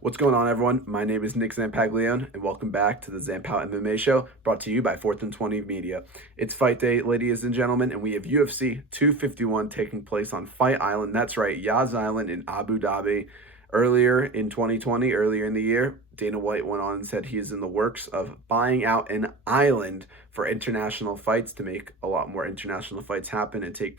What's going on, everyone? My name is Nick Zampaglione, and welcome back to the Zampow MMA show, brought to you by 4th and 20 Media. It's fight day, ladies and gentlemen, and we have UFC 251 taking place on Fight Island. That's right, Yas Island in Abu Dhabi. Earlier in 2020, earlier in the year, Dana White went on and said he is in the works of buying out an island for international fights to make a lot more international fights happen and take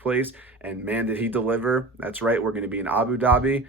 place. And man, did he deliver. That's right, we're going to be in Abu Dhabi.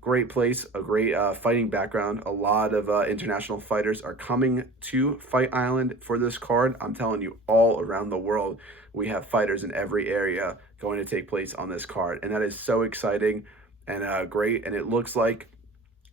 Great place, a great fighting background. A lot of international fighters are coming to Fight Island for this card. I'm telling you, all around the world, we have fighters in every area going to take place on this card. And that is so exciting and great. And it looks like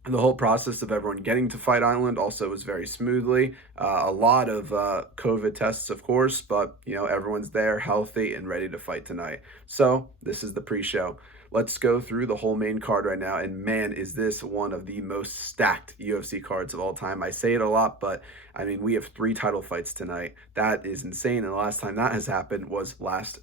the whole process of everyone getting to Fight Island also was very smoothly. A lot of COVID tests, of course, but everyone's there, healthy, and ready to fight tonight. So this is the pre-show. Let's go through the whole main card right now. And man, is this one of the most stacked UFC cards of all time. I say it a lot, but I mean, we have 3 title fights tonight. That is insane. And the last time that has happened was last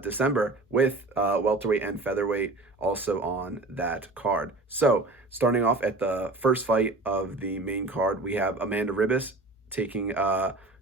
December with welterweight and featherweight also on that card. So starting off at the first fight of the main card, we have Amanda Ribas taking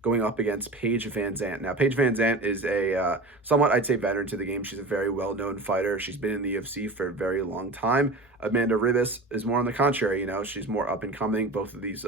going up against Paige Vanzant. Now, Paige Vanzant is a somewhat, I'd say, veteran to the game. She's a very well-known fighter. She's been in the UFC for a very long time. Amanda Ribas is more on the contrary. She's more up and coming. Both of these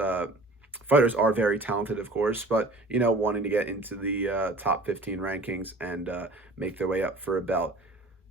fighters are very talented, of course, but wanting to get into the top 15 rankings and make their way up for a belt.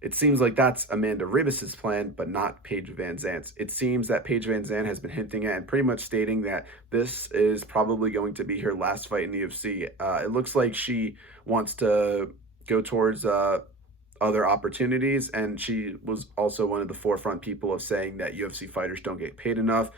It seems like that's Amanda Ribas's plan, but not Paige Vanzant's. It seems that Paige Vanzant has been hinting at and pretty much stating that this is probably going to be her last fight in the UFC. It looks like she wants to go towards other opportunities, and she was also one of the forefront people of saying that UFC fighters don't get paid enough,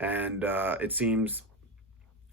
and it seems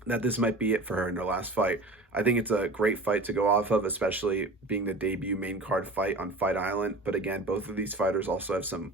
that this might be it for her in her last fight. I think it's a great fight to go off of, especially being the debut main card fight on Fight Island. But again, both of these fighters also have some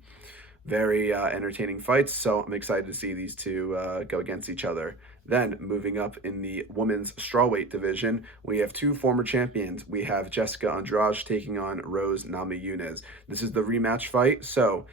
very entertaining fights, so I'm excited to see these two go against each other. Then, moving up in the women's strawweight division, we have 2 former champions. We have Jessica Andrade taking on Rose Namajunas. This is the rematch fight. So,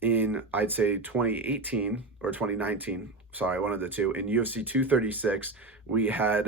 in, I'd say, 2018 or 2019, sorry, one of the two, in UFC 236, we had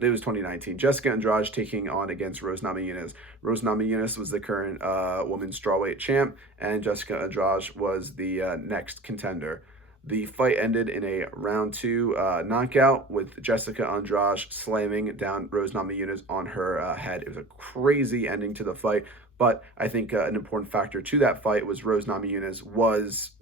it was 2019. Jessica Andrade taking on against Rose Namajunas. Rose Namajunas was the current women's strawweight champ, and Jessica Andrade was the next contender. The fight ended in a round 2 knockout with Jessica Andrade slamming down Rose Namajunas on her head. It was a crazy ending to the fight, but I think an important factor to that fight was Rose Namajunas was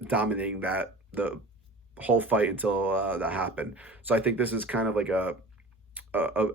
dominating the whole fight until that happened. So I think this is kind of like a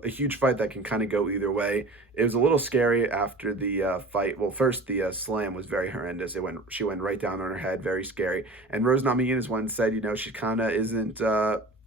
huge fight that can kind of go either way. It was a little scary after the fight. Well, first the slam was very horrendous. She went right down on her head, very scary. And Rose Namajunas once said, she kind of isn't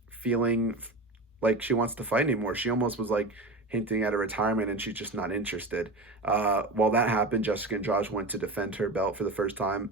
feeling like she wants to fight anymore. She almost was like hinting at a retirement, and she's just not interested. While that happened, Jessica Andrade went to defend her belt for the first time.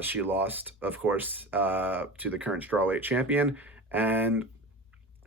She lost, of course, to the current strawweight champion, and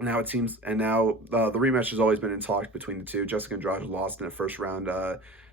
now it seems, and now the rematch has always been in talks between the two. Jessica Andrade lost in a first round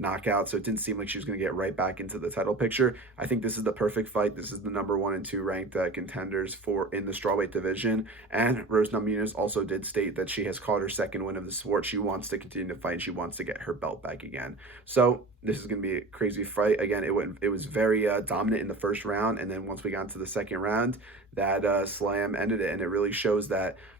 knockout, so it didn't seem like she was going to get right back into the title picture. I think this is the perfect fight. This is the number 1 and 2 ranked contenders in the strawweight division. And Rose Namajunas also did state that she has caught her second win of the sport. She wants to continue to fight, and she wants to get her belt back again. So this is going to be a crazy fight. Again, it was very dominant in the first round, and then once we got into the second round, that slam ended it, and it really shows that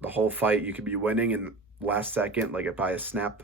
the whole fight you could be winning, and last second, like by a snap,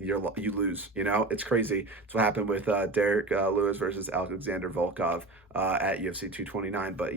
you lose. It's crazy. It's what happened with Derek Lewis versus Alexander Volkov at UFC 229. But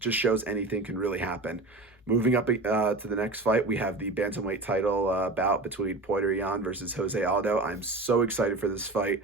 just shows anything can really happen. Moving up to the next fight, we have the bantamweight title bout between Puerto Rican versus Jose Aldo. I'm so excited for this fight.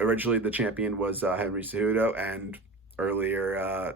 Originally, the champion was Henry Cejudo, and earlier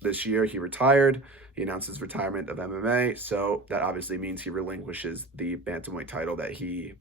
this year he retired. He announced his retirement of MMA, so that obviously means he relinquishes the bantamweight title that he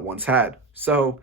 once had. So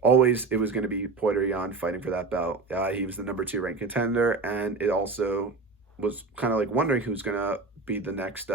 always it was going to be Puerto Rican fighting for that belt. He was the number 2 ranked contender, and it also was kind of like wondering who's going to be the next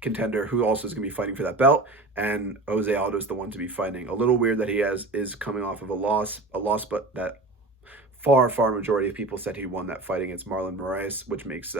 contender who also is going to be fighting for that belt, and Jose Aldo is the one to be fighting. A little weird that is coming off of a loss, but that far majority of people said he won that fight against Marlon Moraes, which makes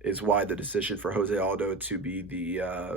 is why the decision for Jose Aldo to be uh,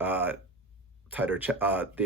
the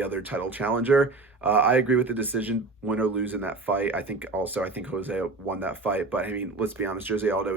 other title challenger. I agree with the decision, win or lose in that fight. I think Jose won that fight, but I mean, let's be honest, Jose Aldo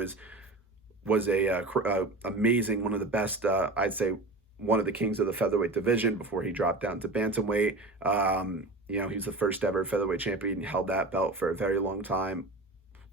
was amazing, one of the best. I'd say one of the kings of the featherweight division before he dropped down to bantamweight. He was the first ever featherweight champion. He held that belt for a very long time.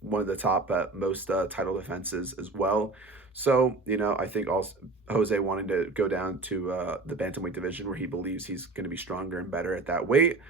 One of the top most title defenses as well. So, I think also Jose wanting to go down to the bantamweight division where he believes he's going to be stronger and better at that weight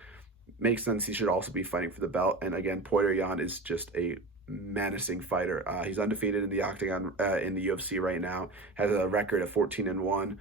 makes sense. He should also be fighting for the belt. And again, Poirier Jan is just a menacing fighter. He's undefeated in the octagon in the UFC right now. Has a record of 14-1.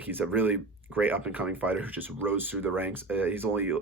He's a really great up and coming fighter who just rose through the ranks. He's only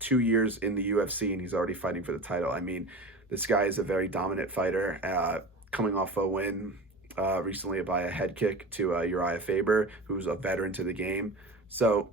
2 years in the UFC and he's already fighting for the title. I mean, this guy is a very dominant fighter, coming off a win recently by a head kick to Uriah Faber, who's a veteran to the game. So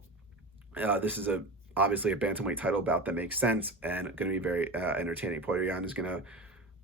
this is obviously a bantamweight title bout that makes sense and going to be very entertaining. Poirier Jan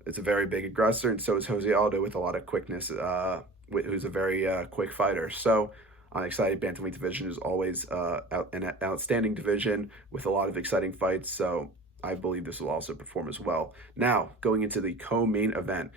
it's a very big aggressor, and so is Jose Aldo with a lot of quickness, who's a very quick fighter. So I'm excited. Bantamweight division is always an outstanding division with a lot of exciting fights. So I believe this will also perform as well. Now, going into the co-main event,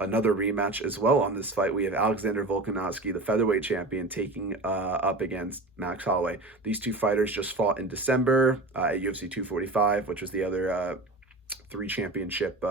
another rematch as well on this fight. We have Alexander Volkanovski, the featherweight champion, taking up against Max Holloway. These two fighters just fought in December at UFC 245, which was the other 3 championship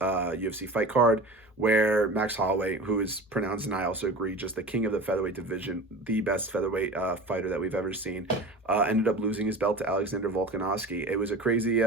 UFC fight card, where Max Holloway, who is pronounced, and I also agree, just the king of the featherweight division, the best featherweight fighter that we've ever seen, ended up losing his belt to Alexander Volkanovski. It was a crazy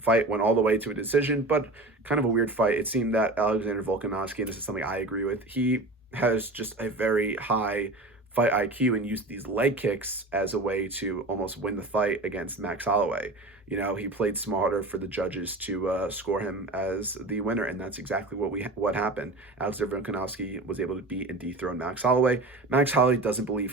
fight, went all the way to a decision, but kind of a weird fight. It seemed that Alexander Volkanovski, and this is something I agree with, he has just a very high fight IQ and used these leg kicks as a way to almost win the fight against Max Holloway. He played smarter for the judges to score him as the winner, and that's exactly what happened. Alexander Volkanovski was able to beat and dethrone Max Holloway. Max Holloway doesn't believe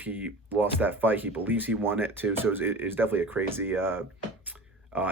he lost that fight. He believes he won it too, so it was definitely a crazy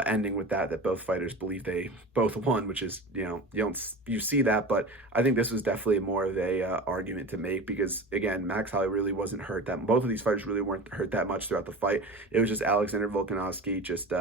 ending with that both fighters believe they both won, which is, you see that, but I think this was definitely more of a argument to make because, again, Max Holloway really wasn't hurt both of these fighters really weren't hurt that much throughout the fight. It was just Alexander Volkanovski just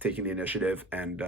taking the initiative and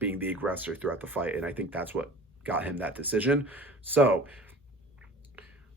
being the aggressor throughout the fight, and I think that's what got him that decision. So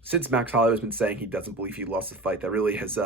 since Max Holloway has been saying he doesn't believe he lost the fight, that really has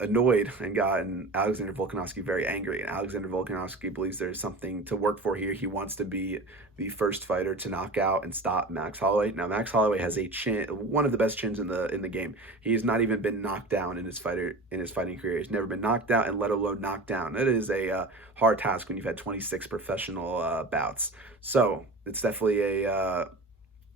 annoyed and gotten Alexander Volkanovski very angry. And Alexander Volkanovski believes there's something to work for here. He wants to be the first fighter to knock out and stop Max Holloway. Now, Max Holloway has a chin, one of the best chins in the game. He's not even been knocked down in his fighting career. He's never been knocked out, and let alone knocked down. It is a hard task when you've had 26 professional bouts. So it's definitely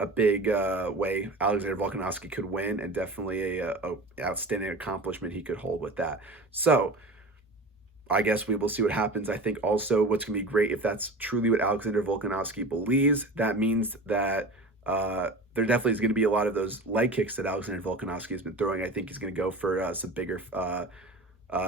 a big way Alexander Volkanovski could win, and definitely a outstanding accomplishment he could hold with that. So I guess we will see what happens. I think also what's going to be great, if that's truly what Alexander Volkanovski believes, that means that there definitely is going to be a lot of those leg kicks that Alexander Volkanovski has been throwing. I think he's going to go for some bigger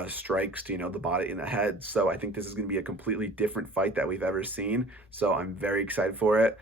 strikes to, the body and the head. So I think this is going to be a completely different fight that we've ever seen. So I'm very excited for it.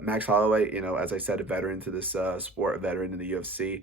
Max Holloway, as I said, a veteran to this sport, a veteran in the UFC.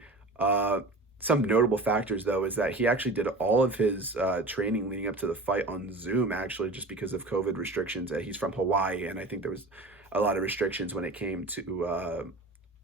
Some notable factors, though, is that he actually did all of his training leading up to the fight on Zoom, actually, just because of COVID restrictions. He's from Hawaii, and I think there was a lot of restrictions when it came to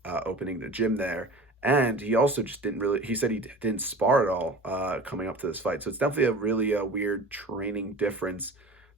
opening the gym there. And he also just he said he didn't spar at all coming up to this fight. So it's definitely a really weird training difference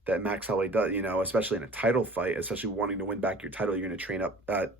that Max Holloway does, especially in a title fight, especially wanting to win back your title. You're going to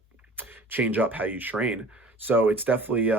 change up how you train. So it's definitely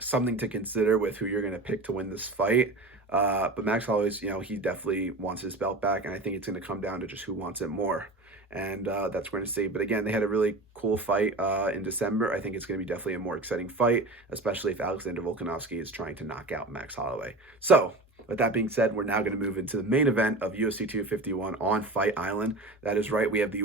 something to consider with who you're going to pick to win this fight. But Max Holloway's, he definitely wants his belt back, and I think it's going to come down to just who wants it more. And that's what we're going to see. But again, they had a really cool fight in December. I think it's going to be definitely a more exciting fight, especially if Alexander Volkanovski is trying to knock out Max Holloway. So with that being said, we're now going to move into the main event of UFC 251 on Fight Island. That is right. We have the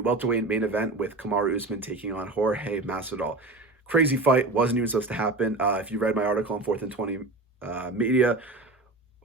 welterweight main event with Kamaru Usman taking on Jorge Masvidal. Crazy fight. Wasn't even supposed to happen. If you read my article on 4th and 20 Media,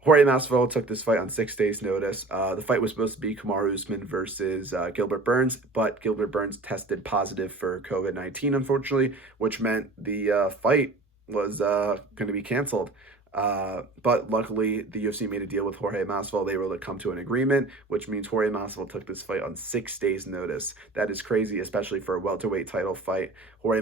Jorge Masvidal took this fight on 6 days' notice. The fight was supposed to be Kamaru Usman versus Gilbert Burns, but Gilbert Burns tested positive for COVID-19, unfortunately, which meant the fight was going to be canceled. But luckily, the UFC made a deal with Jorge Masvidal. They were able to come to an agreement, which means Jorge Masvidal took this fight on 6 days' notice. That is crazy, especially for a welterweight title fight. Jorge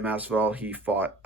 Masvidal, he fought,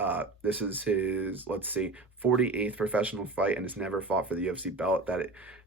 this is his, let's see, 48th professional fight, and has never fought for the UFC belt.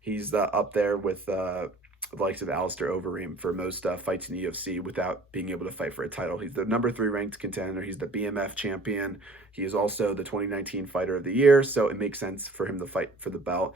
He's up there with the likes of Alistair Overeem for most fights in the UFC without being able to fight for a title. He's the #3 ranked contender. He's the BMF champion. He is also the 2019 Fighter of the Year, so it makes sense for him to fight for the belt.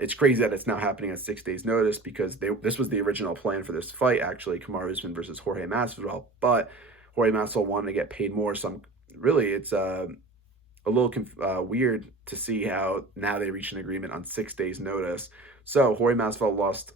It's crazy that it's now happening at 6 days' notice because this was the original plan for this fight, actually, Kamaru Usman versus Jorge Masvidal. But Jorge Masvidal wanted to get paid more, so it's a little weird to see how now they reached an agreement on 6 days' notice. So Jorge Masvidal lost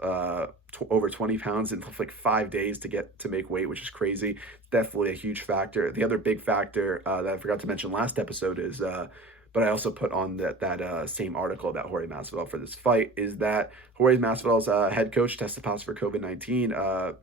over 20 pounds in like 5 days to make weight, which is crazy. Definitely a huge factor. The other big factor that I forgot to mention last episode is, but I also put on that same article about Jorge Masvidal for this fight, is that Jorge Masvidal's head coach tested positive for COVID-19.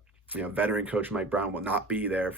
Veteran coach Mike Brown will not be there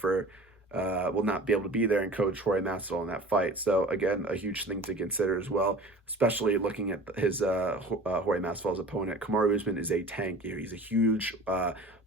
will not be able to be there and coach Jorge Masvidal in that fight. So again, a huge thing to consider as well, especially looking at his Jorge Masvidal's opponent. Kamaru Usman is a tank here. He's a huge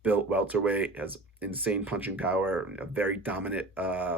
built welterweight, has insane punching power, a very dominant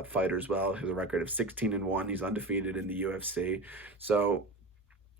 fighter as well. He has a record of 16-1. He's undefeated in the UFC. So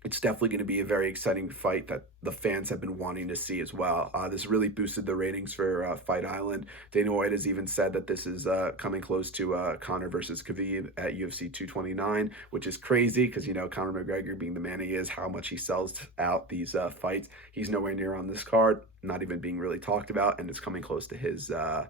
it's definitely going to be a very exciting fight that the fans have been wanting to see as well. This really boosted the ratings for Fight Island. Dana White has even said that this is coming close to Conor versus Khabib at UFC 229, which is crazy because, Conor McGregor being the man he is, how much he sells out these fights. He's nowhere near on this card, not even being really talked about, and it's coming close to his to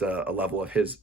a level of his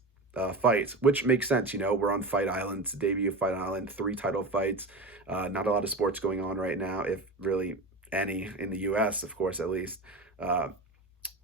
fights, which makes sense. We're on Fight Island. It's the debut of Fight Island, 3 title fights. Not a lot of sports going on right now, if really any, in the US, of course, at least.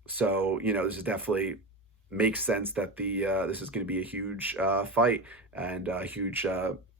So, this is definitely makes sense that this is going to be a huge fight and a huge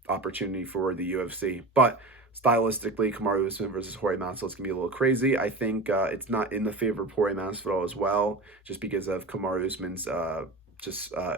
opportunity for the UFC. But stylistically, Kamaru Usman versus Jorge Masvidal is going to be a little crazy. I think it's not in the favor of Jorge Masvidal as well, just because of Kamaru Usman's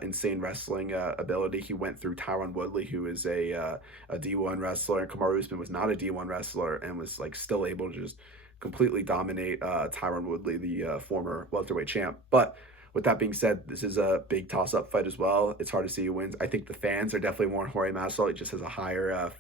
insane wrestling ability. He went through Tyron Woodley, who is a D1 wrestler, and Kamaru Usman was not a D1 wrestler and was still able to just completely dominate Tyron Woodley, the former welterweight champ. But with that being said, this is a big toss-up fight as well. It's hard to see who wins. I think the fans are definitely more Jorge Masvidal. It just has a higher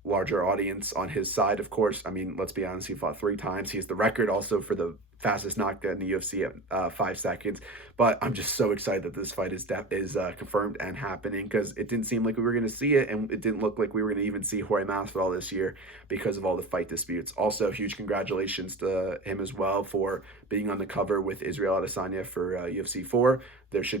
larger audience on his side, of course. I mean, let's be honest, he fought 3 times. He has the record also for the fastest knockdown in the UFC at 5 seconds. But I'm just so excited that this fight is confirmed and happening, because it didn't seem like we were going to see it, and it didn't look like we were going to even see Jorge Masvidal this year because of all the fight disputes. Also, huge congratulations to him as well for being on the cover with Israel Adesanya for UFC 4. There should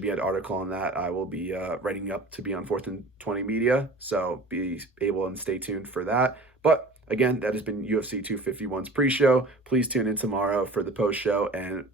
be an article on that. I will be writing up to be on 4th and 20 Media, so be able and stay tuned for that. But again, that has been UFC 251's pre-show. Please tune in tomorrow for the post-show. And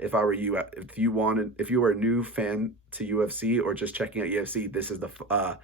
if I were you, if you were a new fan to UFC or just checking out UFC, this is the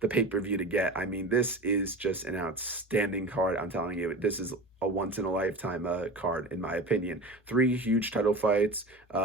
pay-per-view to get. I mean, this is just an outstanding card. I'm telling you, this is a once-in-a-lifetime card, in my opinion. 3 huge title fights, 2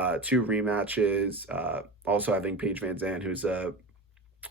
rematches, also having Paige Vanzant, who's a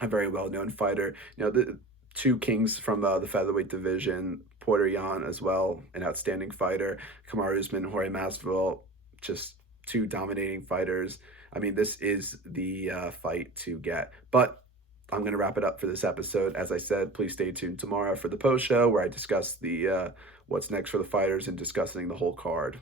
very well-known fighter. The 2 kings from the featherweight division, Porter Yan as well, an outstanding fighter. Kamaru Usman, Jorge Masvidal, just 2 dominating fighters. I mean, this is the fight to get. But I'm going to wrap it up for this episode. As I said, please stay tuned tomorrow for the post show, where I discuss the what's next for the fighters and discussing the whole card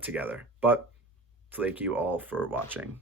together. But thank you all for watching.